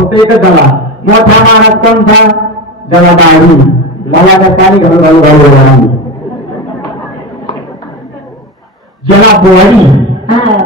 फक्त एकच झाला. मोठा माणूस कोणता? ज्याला दाढी लवाचा पाणी घालून घालू घालू ज्याला बॉडी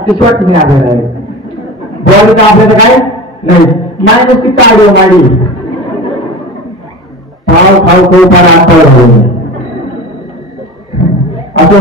किती वाटत नाही आपल्याला. बॉडी तर आपल्याला काय नाही. माझी नुसती काढू माडी खाऊ खाऊ खाऊ फार आता असो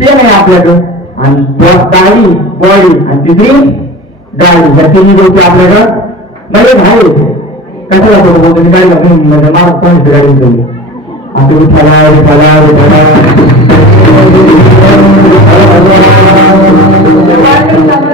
ते नाही आपल्याकडं. आणि दाढी बॉडी आणि तिसरी गाडी या तिन्ही गोष्टी आपल्याकडं नवीन आहे. कशाला बोलतो मी गाडी म्हणजे मला कोणती गाडी केली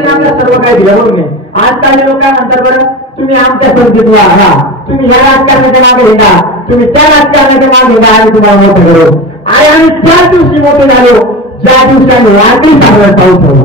आता सर्व काही दिलं बघ नाही. आजकाल लोक काय म्हणतात बरं, तुम्ही आमच्या संगीत राहा, तुम्ही ह्या राजकारणाच्या मागे हिंडा, तुम्ही त्या राजकारणाच्या मागे हिंडा, आम्ही तुम्हाला मोठं करू. आणि आम्ही त्याच दिवशी मोठे झालो ज्या दिवशी आम्ही वाटली सांगणार पाऊस ठेवला.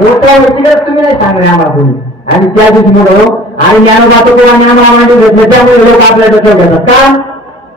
मोठ्या व्यक्तीलाच तुम्ही नाही सांगणार आम्हाला कोणी. आणि त्या दिवशी मोठं आणि ज्ञानोबा तुकोबा ज्ञानोबा मांडून घेतले त्यामुळे लोक आपल्या डोक्यावर घेतात का?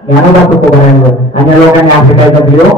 ज्ञानोबा तुकोबांवर. आणि या लोकांनी आपली काय जपली हो?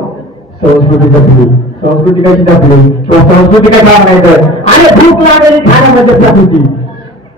संस्कृती जपली. संस्कृती कशी जपली किंवा संस्कृती काय म्हणायचं? आणि भूक लागलेली खाणं म्हणजे प्रकृती.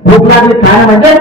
भूक लागली खाणं म्हणजे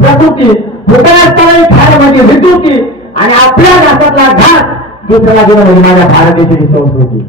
प्रकृती. भूक असताना खाणं म्हणजे विकृती. आणि आपल्या घासातला घास दुसऱ्याला दिलं म्हणजे माझ्या भारत देशाची संस्कृती.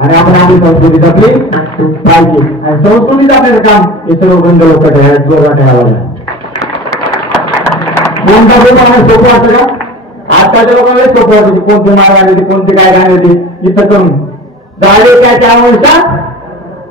आणि आपण आपली संस्कृती जपली पाहिजे. आणि संस्कृती जपण्याचं काम हे सर्व बंद लोक जोरात ठेवायला. कोणता लोकांना सोपं असतं का? आताच्या लोकांना सोपं होती. कोणती मार गाणी होती, कोणती काय गाणी होती, इथं करून झाले त्याच्या अंशात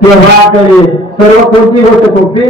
तेव्हा तरी सर्व कोणती गोष्ट सोपी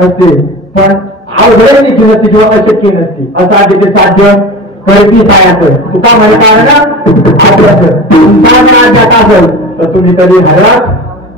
नसते. पण अवघड देखील नसते किंवा अशक्य नसते. असं तिथे साध्य करती सायाचं तुका म्हणता ना आपलं तुमचा राज्यात असेल तर तुम्ही कधी हरलाच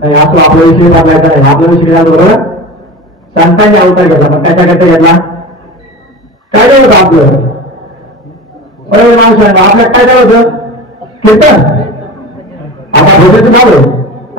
नाही. असं आपला विषय बदलायचा नाही. आपला विषय बरोबर संतांनी अवतार घेतला. पण त्याच्याकरता घेतला काय होतं आपलं माणूस आपल्या काय काय होतं कीर्तन. आता भोजन झालं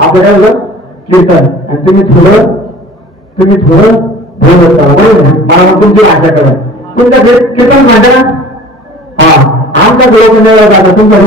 आपलं काय होतं कीर्तन. आणि तुम्ही थोडं बोलत करा बरोबर. मला तुमची भाषा करा. तुमच्या कीर्तन म्हणता ना हा आमचा लोक जातं तुमचं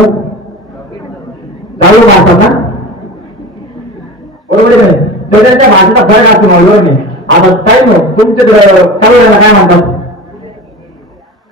जाऊ मारतात ना बरोबर आहे. त्याच्या भाषेचा फरक असतो बरोबर नाही. आता काही न तुमच्या कलवारीला काय म्हणतात?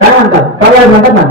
काय म्हणतात? कलवारी म्हणतात ना.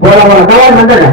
बोला बोला कलवारी म्हणतात का?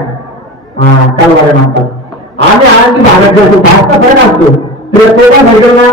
हा कलवारी म्हणतात. आम्ही आणखी भागात जातो भाषेचा फरक असतो. तुला तो काय म्हणतो ना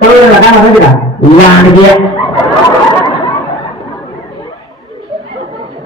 कलवारीला काय म्हणते का? लांडगे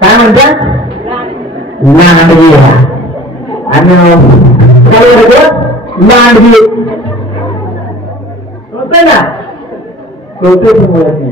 काय म्हणतात? लांडगे. आणि लांडगी होतंय ना कळते पण बोलत नाही.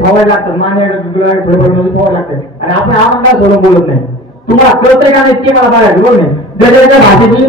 फवायला लागतात माने फवायला लागतात. आणि आपण आम्हाला सोडून बोलत नाही. तुम्हाला कळतंय का नाही ते मला बघायचं बरोबर नाही. ज्याच्या त्या भाषेची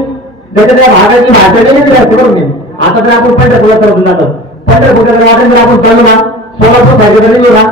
ज्याच्या त्या भागाची भाषा नाही बरोबर नाही. आता तर आपण पंढरपूरला चालून जातात. पंढरपूरच्या वाटेल जर आपण चालू ना सोलापूर सारखे जर गेलो ना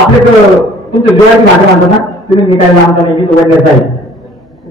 आपल्याकडं तुमच्या जोराची भाषा म्हणतात ना. तुम्ही निघायला आमचा नाही तो वडण्याचा आहे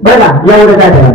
बरं ना. यावेळेस काय करा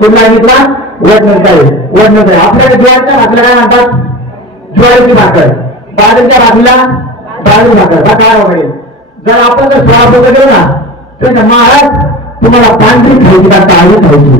तुम्ही सांगितला वडण्याचा आहे वडण्याचा आहे. आपल्याकडे ज्वारीच्या भाकऱ्या काय म्हणतात? ज्वारीची भाकर. बाजरीच्या भाकरीला बाजरी भाकर हा काय वगैरे. जर आपण जर सोलापूर गेलो ना तर महाराज तुम्हाला पांढरी खायची का काळी खायची?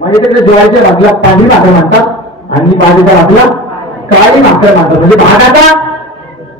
म्हणजे तिकडे ज्वारीच्या भाकरीला पांढरी भाकर म्हणतात आणि बाजरीच्या भाकरीला काळी भाकर म्हणतात. म्हणजे भागाचा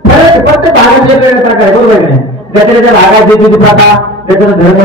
फरक फक्त भागाचे प्रकार आहे बरोबर नाही. ज्याच्या त्या भागात जे प्रथा त्याच्यात धर्म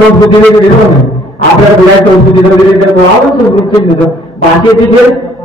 संस्कृती वेगळी बरोबर नाही. आपल्याला गुड्या संस्कृती वगैरे संस्कृती चेंज होतं. भाषेचे जे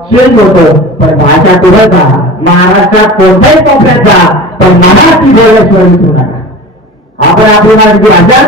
चेंज होतं. पण भाषा तुझ्याचा महाराष्ट्रात कोणत्याही कोपऱ्याचा पण मराठी बोलल्याशिवाय विसरू नका. आपण आपली मराठी भाषा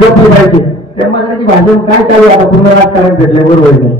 जपली पाहिजे. त्या मराठी भाषेत काय चालू आता पूर्ण राजकारण भेटले बरोबर नाही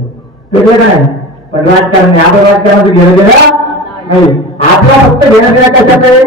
भेटलं काय. पण राजकारण आपण राजकारणाचं घेणं देणं नाही. आपला फक्त घेणं देणं कशात आहे?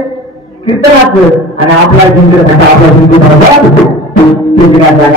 कीर्तनाचं. आणि आपला जिंकण्यासाठी आपला हिंदू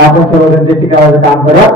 आपण सर्वजण ते टिकावाचं काम करत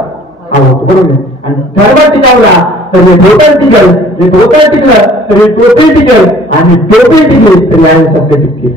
आहोत बरोबर नाही. आणि धर्म टिकावला तर हे टोटल टिकेल. हे टोटल टिकलं तर हे टोपी टिकेल. आणि टोपी टिकली तर या सत्य टिकतील.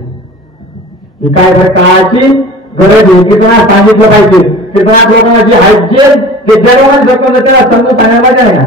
ही काय काळाची गरज आहे. कीर्तनात सांगितलं पाहिजे. कीर्तनात लोकांना जी आहे जे ज्या लोकांना जपलं त्याला समजून सांगायला पाहिजे नाही ना.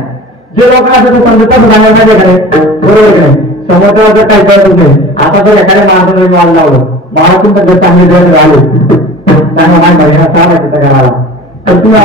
जे लोकांना असं समजतात सांगायला पाहिजे का नाही बरोबर नाही. समोरच्याला जर काही कळतच नाही. आता जर एखाद्या माणसाने माल लावलं महाराष्ट्र जर चांगले जर आले चांगला मांडा चालला तिथं घराला तर तुम्ही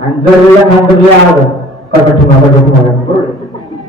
आणि जर वेळा नंतर जे आलं बरोबर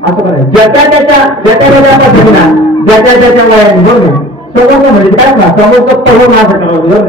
असं करायचं ज्याच्या पद्धतीना ज्याच्या वयाने बरोबर समोर म्हणजे काय ना समोरचं तरुण असं करावं बरोबर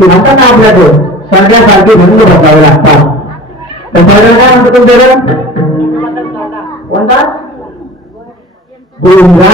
ते म्हणतात ना आपल्याकडे सगळ्यासारखे बंद बसावे लागतात तर सगळ्या काय म्हणतो तुमच्याकडे कोणता डोंगरा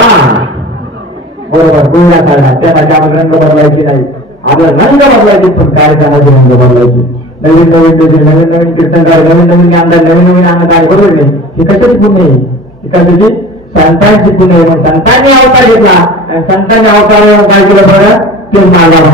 बरोबर डोंगरा सारखा त्यासाठी आपण रंग बदलायची नाही आपल्याला रंग बदलायचे पण कार्यक्रमाचे रंग बदलायचे नवीन नवीन कीर्तनकार नवीन आमदार नवीन आमदार बरोबर नाही हे कशाची पुण्य आहे हे कशाची संतांची पुण्य आहे मग संतांनी अवतार घेतला आणि संतांनी अवतार काय केलं बरं ते मार्गा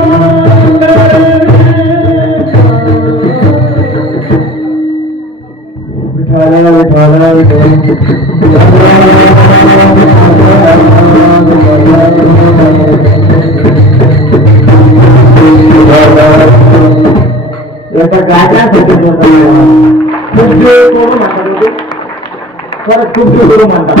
खूप करून म्हणतात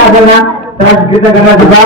असेल ना तर कीर्तन करण्याचा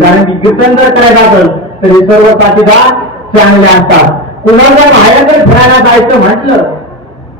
कारण की कीर्तन जर करायचं असेल तर हे सर्व साथीदार चांगले असतात. कुणाला जर बाहेर जर फिरायला जायचं म्हटलं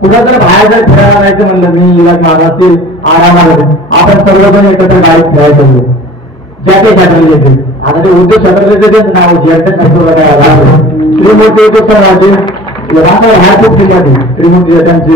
कुणाला जर बाहेर जर फिरायला जायचं म्हणलं मी इलाज माझा असेल आरामामध्ये आपण सर्वजण एकत्र गाडीत फिरायचं ज्याचे छात्र येते आता ते उद्योग छात्र नाव श्रीमूर्ती उद्योग संघाचे ह्या खूप श्रीमती श्रीमूर्ती त्यांचे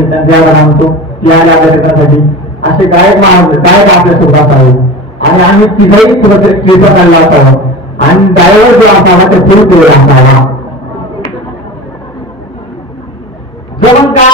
म्हणतो याला आपल्यासाठी असे गायक गायक आपल्या सोबत आहेत आणि आम्ही तिघही कुठेतरी कीर्तन काढला असावं आणि ड्रायव्हर जो असावा ते फुल केलेला असावा. जेवण का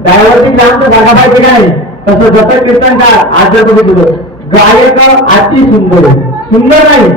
ड्रायव्हरची जास्त जागा पाहिजे का नाही तसं जसं कीर्तनकार आज जर बघितलं गायक अति सुंदर आहे सुंदर नाही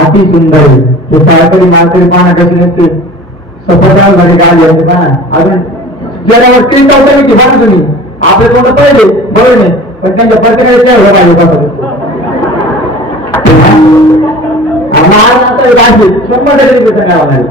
अति सुंदर आहे ते साळकरी माळकरी पाहणं कशी नसते सफरदार मध्ये गाल यांनी पाहणं अजून जरा कीर्तन की म्हणा तुम्ही आपले तोंड पहिले बरोबर नाही पण त्यांच्या प्रत्येकाला पाहिजे महाराष्ट्र राज्य 100% कीर्तन करावं लागेल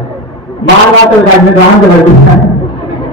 महाराष्ट्र राज्य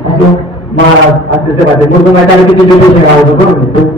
असो महाराज असते पाहिजे मृदुंगाच्या किती जोशाने वाढवतो बरोबर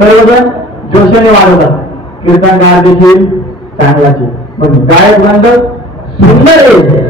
सर्वजण जोशाने वाढवतात कीर्तनकार देखील चांगलाचे पण गायक वृंद सुंदर आहे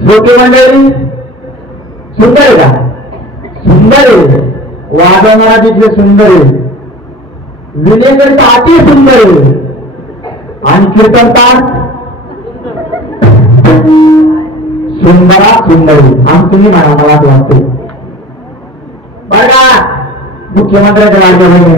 श्रोते मंडळी सुंदर आहे का सुंदर आहे वादवणारा तिथले सुंदर आहे विनेकर अति सुंदर आहे आणि कीर्तनकार सुंदरा सुंदर आहे आम तुम्ही म्हणा मला वाटते बघा मुख्यमंत्र्यांच्या लाडक्या बहिणी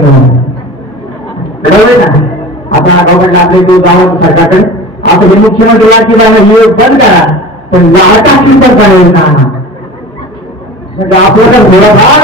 बरोबर ना. आपण आठवड्यात आपले तो गावात सरकारकडे आता हे मुख्यमंत्री लाडकी बहीण हे बंद करा, पण लाटा किंमत पाहिजे ना म्हणजे आपलं तर थोडाफार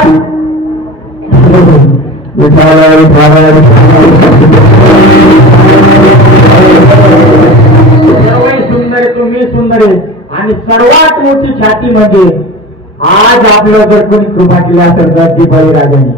सुंदर आहे, तुम्ही सुंदर आहे. आणि सर्वात मोठी छाती म्हणजे आज आपलं जर कोणी कृपा केली असेल तर ती बळीराजाने,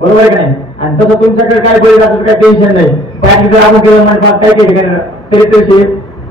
बरोबर आहे का नाही. आणि तसं तुमच्याकडे काय बळीराजाचं काही टेन्शन नाही. बाकी जर आपण केलं म्हणतात काय केलं तरी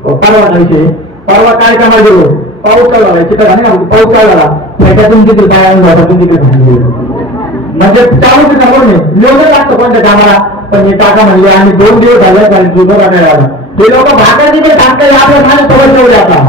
परवाचा विषय परवा काय कामा गेलो पाऊस चालला चित्र ना पाऊस चालला त्याच्यातून तिथे जायतून तिथे म्हणजे चालू ते समोर नाही नियोजन लागतं कोणत्या कामाला. पण हे टाका म्हणले आणि 2 दिवस झाले कारण तुझं वाटायला आला हे लोक भाकर तिकडे टाकतात आपल्या माझ्या सोबत ठेवले आता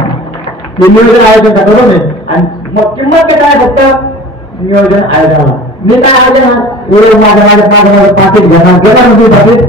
हे नियोजन आयोजन का बरोबर नाही. आणि मग किंमत काय फक्त नियोजन आयोजनाला मी काय आयोजन माझं पाकिट घेणार घेणार म्हणजे पाकिट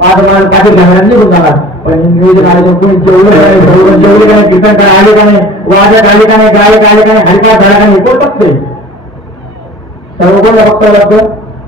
माझं पाकिट घेणार निघून जाणार. पण नियोजन आयोजन कोणी जेवले का नाही कीर्तन काय आले का नाही वाजत आले का नाही गायक आले का नाही हलका झाला का नाही कोण बघते सर्व कोण बघता लागतं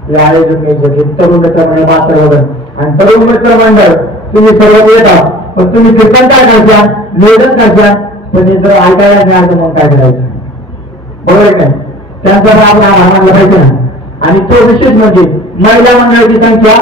हे आयोजन घ्यायचं. तरुण मित्र मंडळ मास्तर वगैरे आणि तरुण मित्र मंडळ तुम्ही सर्व येतात पण तुम्ही कीर्तन काय करता नियोजन करता पण हे जर ऐकायला मिळालं तर मग काय करायचं बरोबर नाही. त्यांचा आपण आभार मानला पाहिजे ना. आणि तो विशेष म्हणजे महिला मंडळाची संख्या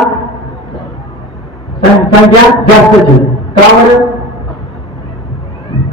जास्तची का बरं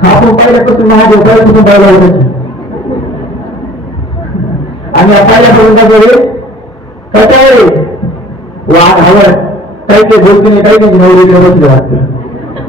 आपण पहिल्यापासून महादेवपासून पहिला होती आणि पहिल्यापर्यंत वेळी कशावर वाघ हवं काही ते बोलतो नाही काही नाही नवरीकडे बसले वाटतं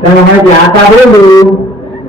त्यांना माहिती आता बोलू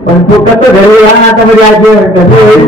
पण तू कसं घरी राहा आता म्हणजे आजी कसं होईल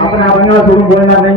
आपण आपल्याला सोडून बोलणार नाही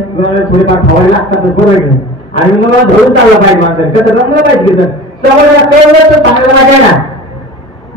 थोडेफार ठेवायला लागतात बरोबर नाही. आणि मला धरून चाललं पाहिजे माणसाने कसं रमलं पाहिजे समोर कळलं तर चांगलं वाटायला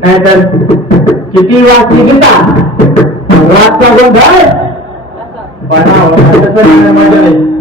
नाहीतर किती वाचली गीता वाचता गोंधळ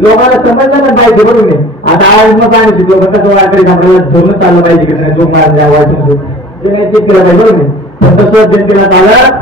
लोकांना समजलं पण पाहिजे बरोबर नाही. आता आज मग काय शिकलो पण कसं वाटतंय आपल्याला धरून चाललं पाहिजे की नाही जोग मारल्या वाचून ते केलं पाहिजे बरोबर नाही. पण तसं जनतेला चालत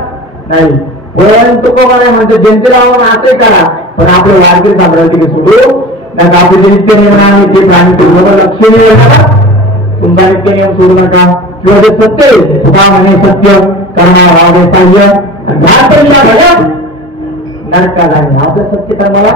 नाही. पण तुकोबाने म्हणतो जनतेला असंही करा पण आपलं वारकरी सांभाळायचे की सोडू नाही आपले जे नित्य नियम आहे ते प्राणी लक्ष नाही येणार तुमचा नित्य नियम सोडू नका. किंवा जे सत्य आहे तुका म्हणे सत्य कर्मा भाव पाहिजे नरका जाणे आपल्या सत्य कर्माला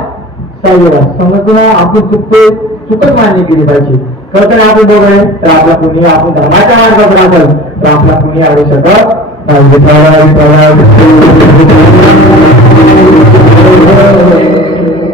सहाय्य समजून आपण चुकच मान्य केली पाहिजे. खरं तर आपण बघूया तर आपला पुण्य आपण धर्माच्या मार्गावर असेल तर आपला पुण्य आवडू शकत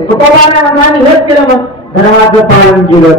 तुकोबाने हेच केलं मग धर्माचं पालन केलं.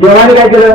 देवाने काय केलं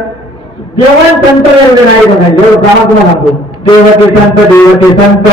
देवान संत नाही बघा एवढं प्रमाण तुम्हाला सांगतो देवते संत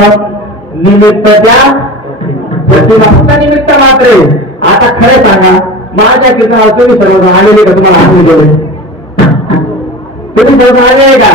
निमित्त त्या प्रतिमा निमित्त मात्र. आता खरं सांगा माझ्या कीर्तनाला तुम्ही सर्वजण आलेले का तुम्हाला आणून गेले तुम्ही सर्वजण आले आहे का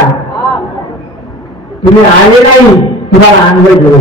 तुम्ही आले नाही तुम्हाला अनुभव घेऊ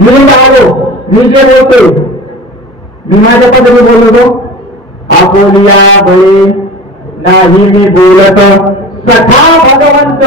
मी आलो मी जे बोलतोय मी माझ्या पद्धतीने बोलतो अकोलिया बळे नाही मी बोलत सखा भगवंत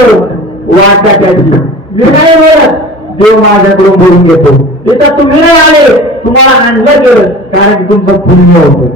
वाटा त्याची मी नाही बोलत देव माझ्याकडून बोलून घेतो. इथं तुम्ही नाही आले तुम्हाला आणलं गेलं कारण की तुमचं पुण्य होतं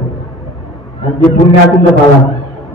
आणि जे पुण्य तुमचं झाला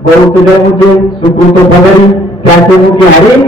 बहुत मुखे सुकृत पदरी त्याचे मुखे हरी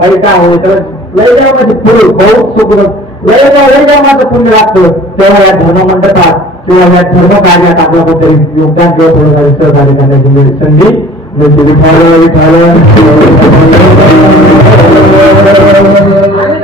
पैसा होय तर लय जाऊ माझे पुढे बहुत सुकृत लय जाऊ माझं पुण्य लागतं तेव्हा या धर्म मंडपात किंवा या धर्म कार्यात आपला कोणतरी योगदान किंवा थोडं सहकार्य करण्याची संधी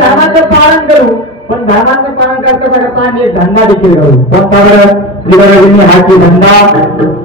धर्माचं पालन करू पण धर्माचं पालन करता करता आम्ही एक धंदा देखील करू. कोणता बरं श्रीगणेशनी हाची धंदा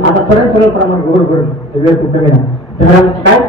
आता सरळ प्रमाण बरोबर वेळ कुठं नाही काय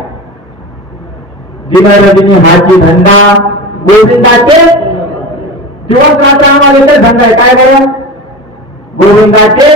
दिनरजनी हाची धंदा गोविंदाचे दिवस रात्र आम्हाला एकच धंदा आहे काय बरं गोविंदाचे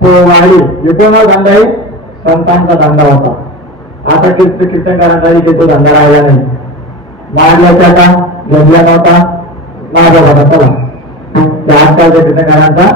पोवाडी एकूण धंदा आहे संतांचा धंदा होता. आता कीर्तनकारांचा तो धंदा राहिला नाही. मारल्याचा का जमला नव्हता माझा होता चला त्या आजकालच्या कीर्तनकारांचा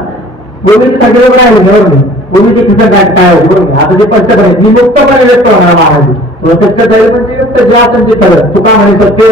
पूर्वीचे सगळे राहिले बरोबर नाही. पूर्वीचे कीर्तनकार काय होते बरोबर नाही. आता ते स्पष्टपणे मी मुक्तपणे व्यक्त होणार महाराज प्रत्यक्ष जाईल पण ते व्यक्त जे असेल ते खरं तुका म्हणे सत्य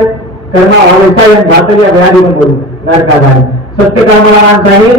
कर्मा व्हायचा घातली यादी पण बोलू नरकात जाणे. सत्यकामाला माणसाने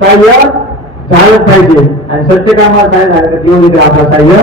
सहाय्य झालंच पाहिजे आणि सत्यकामाला सहाय्य झालं तर देव तिथे आपला सहाय्य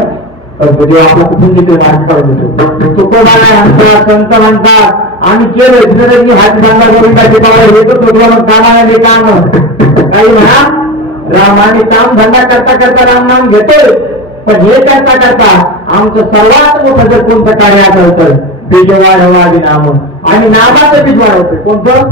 करतो, देव आपला कुठून तिथे मार्ग काढून देतो. तुकोबाला म्हणतात, संत म्हणतात, आम्ही केलं तिथे मी हात सांगा गोविंदाचे पावलं येतो तो कामाने काम काही म्हणा रामाने काम धंदा करता करता राम नाम घेतोय, पण हे करता करता आमचं सर्वात मोठं जर कोणतं कार्य असेल तर बीज वाढवावी नाम, आणि नामाचं बीज वाढवतो. कोणतं?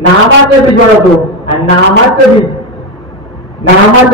नामाचं बीज वाढवतो. आणि नामाचं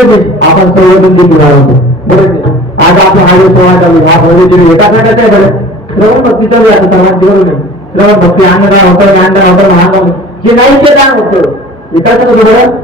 बीज आपण संवर्धन देखील वाढवतो. बरोबर. आज आपण हा जो सोहळा चालू हा भगवती एका प्रकारचा आहे. बरं श्रवण भक्ती चालू आहे आता सर्वांची. बरोबर. श्रवण भक्ती अन्नदान होतं, ज्ञानदान होतं, महादान जे नाही ते दान होतं. विकास होतो. बरं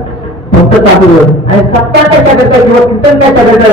फक्त चातुर्य आणि सत्ता कशा करता किंवा कीर्तन कशा करता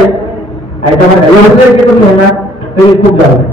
एवढं जरी तुम्ही म्हणणार तरी खूप झालं.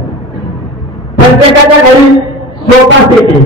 प्रत्येकाच्या घरी सोफा सेट आहे,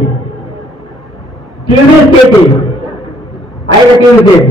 टीव्ही सेट आहे का, टीव्ही सेट,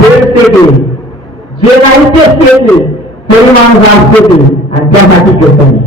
बेड सेट आहे, जे नाही ते सेट आहे तरी माणूस असतो ते, आणि त्यासाठी कीर्तन आहे.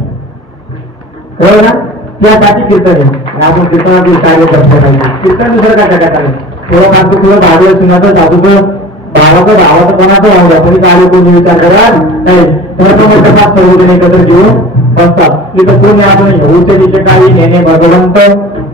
कळलं ना? त्यासाठी कीर्तन आहे. आपण कीर्तनातील कार्य करता पाहिजे. कीर्तन दुसरं काय करता थोडं फार तुला भागवत सुनाचं साधूचं भावाचं भावाचं कोणाचं भावला तरी कार्य कोणी विचार करा नाही. मोठं सर्वजण एकत्र घेऊन बसतात. तिथं कोणी आपण होते तिथे काही नेणे भगवंत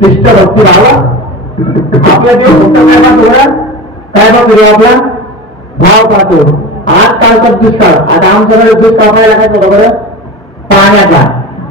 इष्ट भक्ती राहावा. आपला देव फक्त काय पाहतो बरं, काय पाहतो आपला भाव पाहतो. आज कालचा दुष्काळ, आता आमच्याकडे दुष्काळ पाहायला काय होतं बरं, पाण्याचा.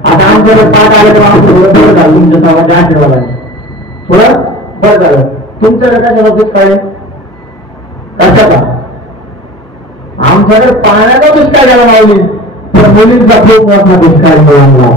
आता आमच्याकडे पाठ आलं तर आमचं थोडं बरं झालं, तुमच्या सर्वांच्या आशीर्वादाने थोडं बरं झालं. तुमच्याकडे कशाला दुष्काळ आहे, कशाचा? आमच्याकडे पाण्याचा दुष्काळ झाला माऊली, पण मुलींचा खूप मोठा दुष्काळ मिळाला.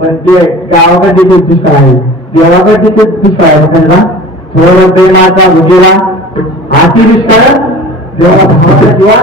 पण ते गावाकडे देखील दुष्काळ आहे, देवाकडे देखील दुष्काळ आहे. त्यांना थोडं प्रेमाचा भुकेला हाती दुष्काळ, देवा भावाचा किंवा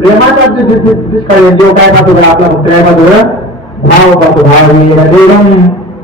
प्रेमाचा दुष्काळ आहे. देव काय पाहतो बरं, आपला भक्त काय पाहतो बरं, भाव पाहतो. भाव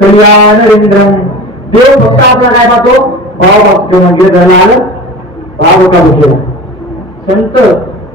कल्याण रेंद्रम. देव फक्त आपला काय पाहतो, भाव पाहतो. म्हणजे घरला आलं भाव होता भुकेला. संत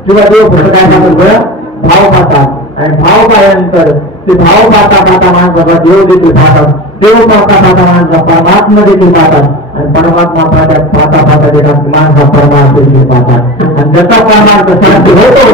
किंवा देव फक्त काय पाहतात बरं, भाव पाहतात. आणि भाव पाहिल्यानंतर ते भाव पाहता पाहता माणसाचा देव देखील पाहतात, देव पाहता पाहता माणसा परमात्मा देखील पाहतात, आणि परमात्मा पाहता पाहता देतात माणसा परमात्मा देखील पाहतात. आणि ज्याचा परमार्थ साध्य होतो,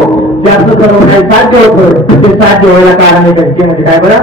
ज्याचं सर्व काही साध्य होतं ते साध्य व्हायला कारण आहे म्हणजे काय बरं,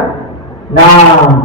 नाम.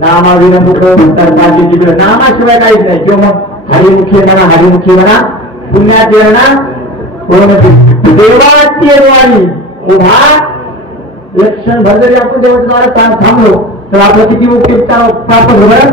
नामाविना तिकडे नामाशिवाय काहीच नाही. किंवा मग हरिमुखी म्हणा पुण्याची म्हणा देवाची वाणी. एक क्षण भर जरी आपण देवाच्या द्वारा थांबलो तर आपलं किती मुक्ती प्राप्त होणार.